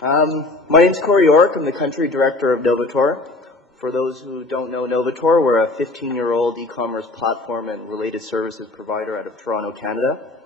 My name's Cory. I'm the country director of Novator. For those who don't know Novator, we're a 15-year-old e-commerce platform and related services provider out of Toronto, Canada.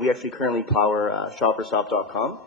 We actually currently power shopperstop.com.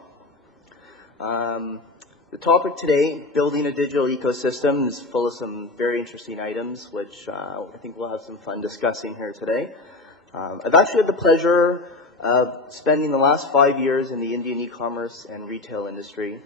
The topic today, building a digital ecosystem, is full of some very interesting items, which I think we'll have some fun discussing here today. I've actually had the pleasure of spending the last 5 years in the Indian e-commerce and retail industry.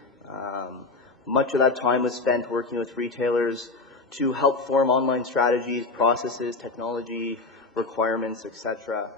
Much of that time was spent working with retailers to help form online strategies, processes, technology, requirements, etc.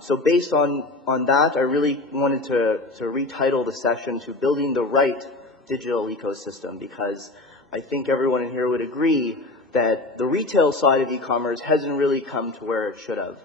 So based on that, I really wanted to retitle the session to Building the Right Digital Ecosystem, because I think everyone in here would agree that the retail side of e-commerce hasn't really come to where it should have,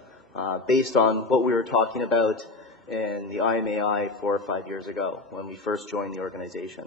based on what we were talking about in the IAMAI 4 or 5 years ago when we first joined the organization.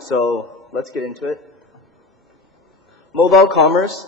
So let's get into it. Mobile commerce,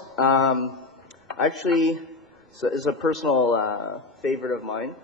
actually, is a personal favorite of mine.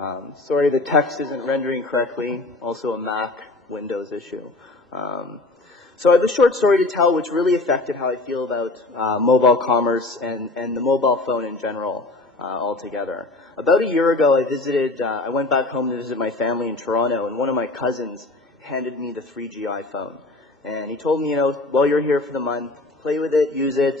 Sorry, the text isn't rendering correctly. Also a Mac Windows issue. So I have a short story to tell which really affected how I feel about mobile commerce and the mobile phone in general altogether. About a year ago, I went back home to visit my family in Toronto, and one of my cousins handed me the 3G iPhone. And he told me, you know, while you're here for the month, play with it, use it,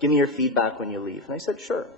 give me your feedback when you leave. And I said, sure.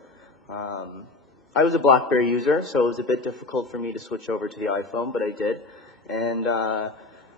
I was a BlackBerry user, so it was a bit difficult for me to switch over to the iPhone, but I did. And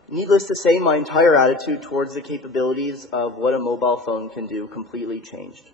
needless to say, my entire attitude towards the capabilities of what a mobile phone can do completely changed.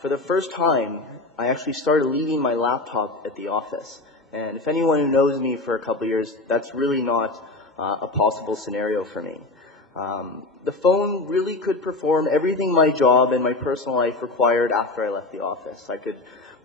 For the first time, I actually started leaving my laptop at the office. And if anyone who knows me for a couple of years, that's really not a possible scenario for me. The phone really could perform everything my job and my personal life required after I left the office. I could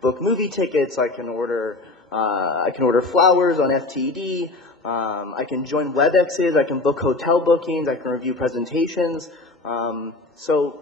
book movie tickets, I can order flowers on FTD, I can join WebExes, I can book hotel bookings, I can review presentations. So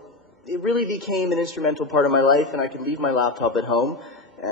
it really became an instrumental part of my life, and I could leave my laptop at home.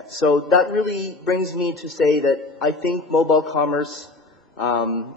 So that really brings me to say that I think mobile commerce, so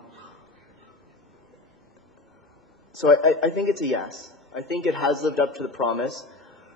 I think it's a yes. I think it has lived up to the promise.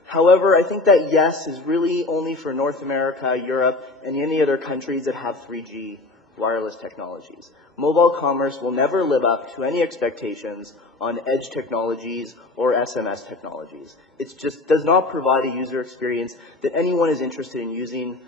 However, I think that yes is really only for North America, Europe, and any other countries that have 3G wireless technologies. Mobile commerce will never live up to any expectations on edge technologies or SMS technologies. It just does not provide a user experience that anyone is interested in using.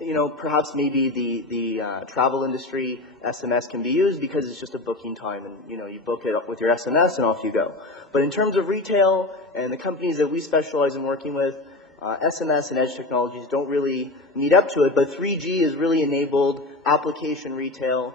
You know, perhaps maybe the travel industry, SMS can be used because it's just a booking time, and you know, you book it up with your SMS and off you go. But in terms of retail and the companies that we specialize in working with, SMS and edge technologies don't really meet up to it, but 3G has really enabled application retail.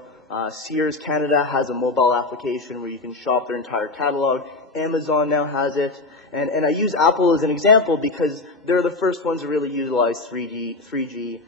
Sears Canada has a mobile application where you can shop their entire catalog. Amazon now has it. And I use Apple as an example because they're the first ones to really utilize 3G.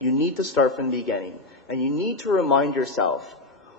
You need to start from the beginning. And you need to remind yourself,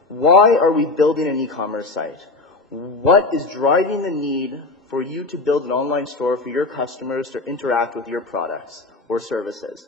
why are we building an e-commerce site? What is driving the need for you to build an online store for your customers to interact with your products or services?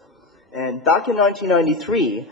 And back in 1993,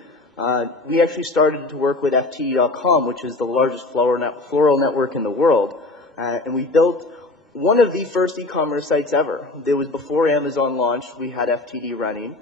we actually started to work with FTD.com, which is the largest floral network in the world. And we built one of the first e-commerce sites ever. It was before Amazon launched. We had FTD running.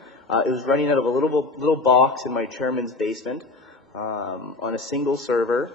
It was running out of a little box in my chairman's basement on a single server.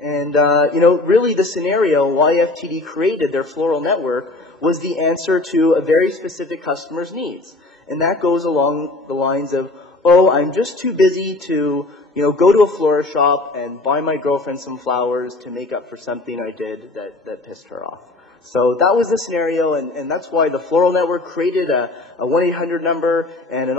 And, you know, really the scenario why FTD created their floral network was the answer to a very specific customer's needs. And that goes along the lines of, oh, I'm just too busy to, you know, go to a florist shop and buy my girlfriend some flowers to make up for something I did that pissed her off. So that was the scenario, and that's why the Floral Network created a 1-800 number and an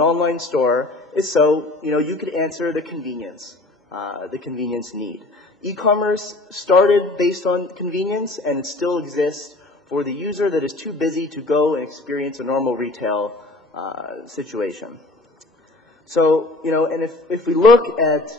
online store, is so, you know, you could answer the convenience need. E-commerce started based on convenience, and it still exists for the user that is too busy to go and experience a normal retail situation. So, you know, and if we look at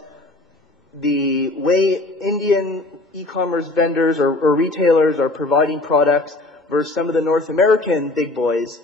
the way Indian e-commerce vendors or retailers are providing products versus some of the North American big boys,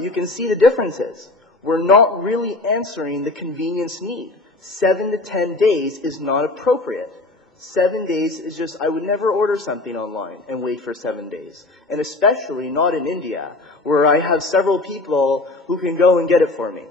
you can see the differences. We're not really answering the convenience need. 7 to 10 days is not appropriate 7 days is just, I would never order something online and wait for 7 days. And especially not in India, where I have several people who can go and get it for me.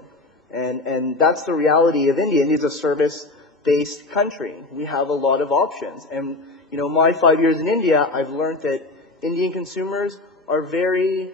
And that's the reality of India. India is a service-based country. We have a lot of options. And, you know, my 5 years in India, I've learned that Indian consumers are very,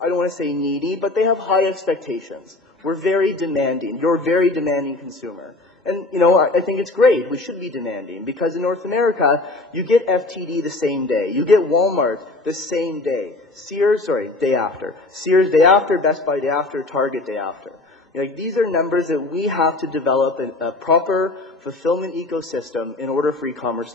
I don't want to say needy, but they have high expectations. We're very demanding. You're a very demanding consumer. And, you know, I think it's great. We should be demanding because in North America, you get FTD the same day. You get Walmart the same day. Sears, day after. Sears day after, Best Buy day after, Target day after. Like, these are numbers that we have to develop a proper fulfillment ecosystem in order for e-commerce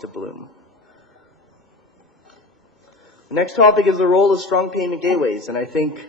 to bloom. The next topic is the role of strong payment gateways, and I think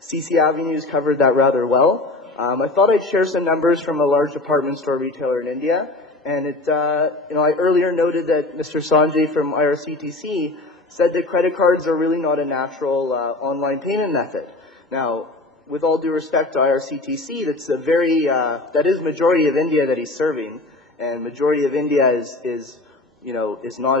CC Avenues covered that rather well. I thought I'd share some numbers from a large department store retailer in India, and I earlier noted that Mr. Sanjay from IRCTC said that credit cards are really not a natural online payment method. Now, with all due respect to IRCTC, that is majority of India that he's serving, and majority of India is not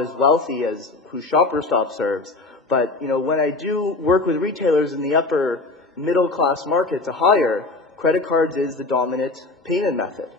as wealthy as who Shopper Stop serves. But, you know, when I do work with retailers in the upper middle class market to higher, credit cards is the dominant payment method.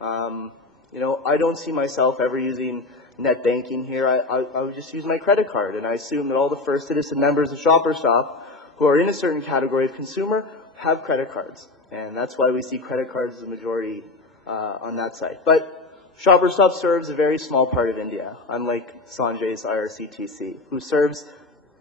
I don't see myself ever using net banking here. I would just use my credit card, and I assume that all the first citizen members of Shopper Stop who are in a certain category of consumer have credit cards, and that's why we see credit cards as a majority on that side. But Shopper Stop serves a very small part of India, unlike Sanjay's IRCTC, who serves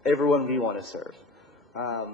everyone we want to serve.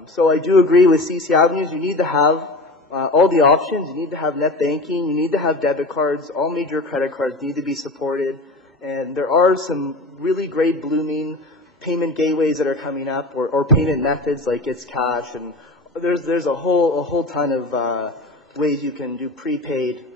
So I do agree with CC Avenues. You need to have all the options. You need to have net banking. You need to have debit cards. All major credit cards need to be supported. And there are some really great blooming payment gateways that are coming up, or payment methods like It's Cash. And there's a whole ton of ways you can do prepaid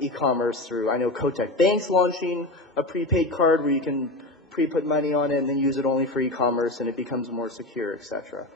e-commerce through. I know Kotak Bank's launching a prepaid card where you can pre-put money on it and then use it only for e-commerce, and it becomes more secure, etc.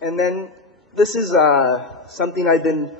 And then this is something I've been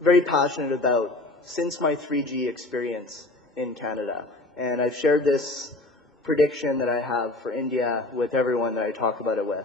very passionate about since my 3G experience in Canada. And I've shared this prediction that I have for India with everyone that I talk about it with.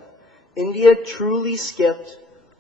India truly skipped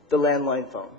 the landline phone.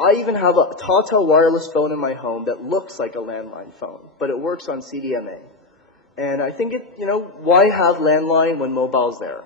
I even have a Tata wireless phone in my home that looks like a landline phone, but it works on CDMA. And I think why have landline when mobile's there?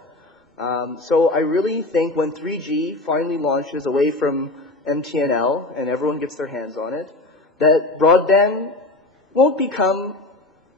So I really think when 3G finally launches away from MTNL and everyone gets their hands on it, that broadband won't become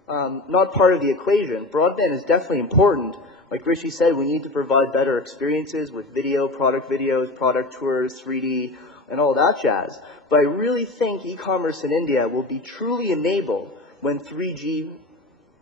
not part of the equation. Broadband is definitely important. Like Rishi said, we need to provide better experiences with video, product videos, product tours, 3D, and all that jazz. But I really think e-commerce in India will be truly enabled when 3G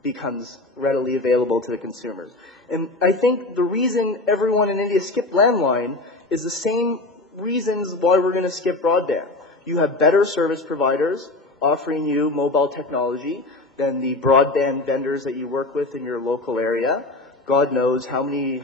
becomes readily available to the consumers. And I think the reason everyone in India skipped landline is the same reasons why we're going to skip broadband. You have better service providers offering you mobile technology than the broadband vendors that you work with in your local area. God knows how many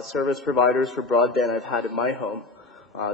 service providers for broadband I've had in my home.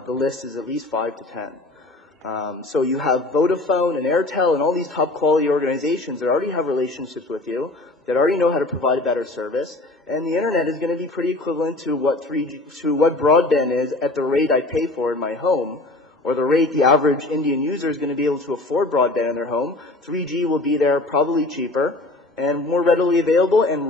The list is at least 5 to 10. So you have Vodafone and Airtel and all these top quality organizations that already have relationships with you, that already know how to provide a better service, and the internet is going to be pretty equivalent to what broadband is at the rate I pay for in my home, or the rate the average Indian user is going to be able to afford broadband in their home. 3G will be there, probably cheaper and more readily available and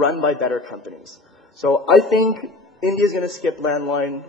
run by better companies. So I think India is going to skip landline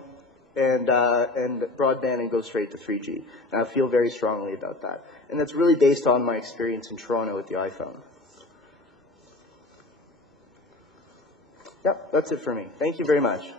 and broadband and go straight to 3G. And I feel very strongly about that. And that's really based on my experience in Toronto with the iPhone. Yep, that's it for me. Thank you very much.